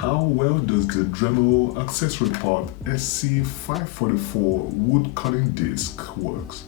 How well does the Dremel accessory part SC544 wood cutting disc works?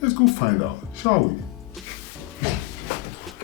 Let's go find out, shall we?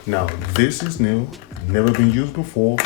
Now this is new, never been used before.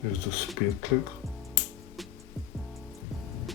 Here's the speed click.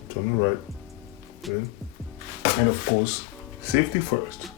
Turn it right, in. And of course, safety first.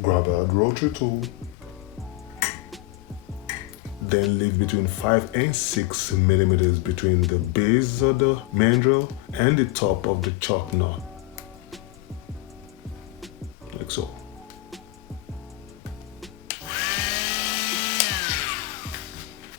Grab a rotary tool, then leave between 5 and 6 millimeters between the base of the mandrel and the top of the chock nut, like so.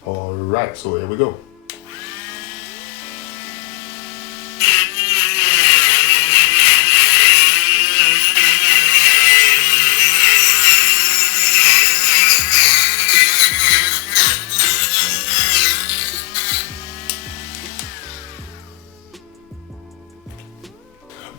All right, so here we go.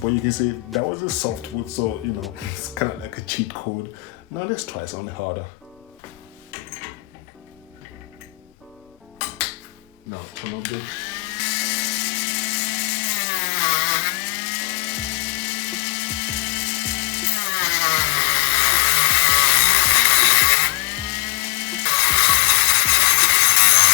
But you can see that was a softwood, so you know, it's kind of like a cheat code. Now let's try something harder. Now turn up this.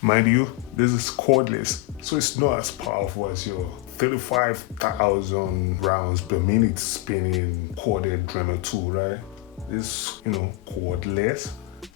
Mind you, this is cordless, so it's not as powerful as your 35,000 rounds per minute spinning corded Dremel tool, right? This, you know, cordless,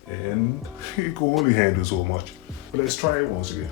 and it can only handle so much. But let's try it once again.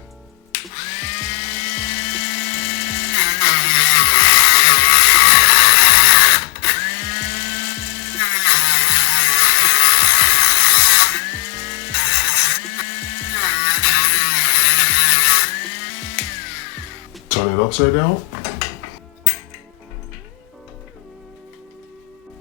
Turn it upside down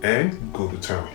and go to town.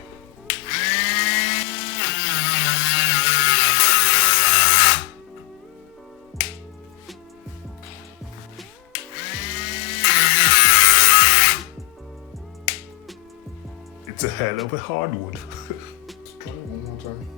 It's a hell of a hardwood. Let's try it one more time.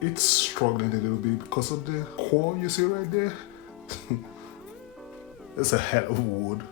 It's struggling a little bit because of the core you see right there. It's a hell of wood.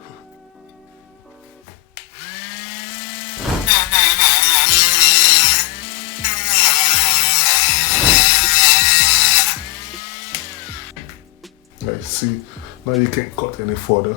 Right, see, now you can't cut any further.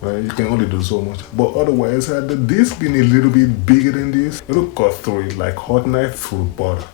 Right, you can only do so much. But otherwise, had the disc been a little bit bigger than this, it'll cut through it like hot knife through butter.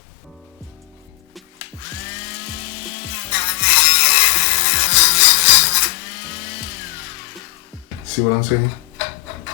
See what I'm saying?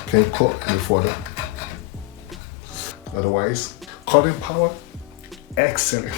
Can't cut any further. Otherwise, cutting power, excellent.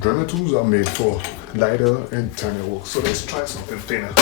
Dremel tools are made for lighter and tinier work, so let's try something thinner.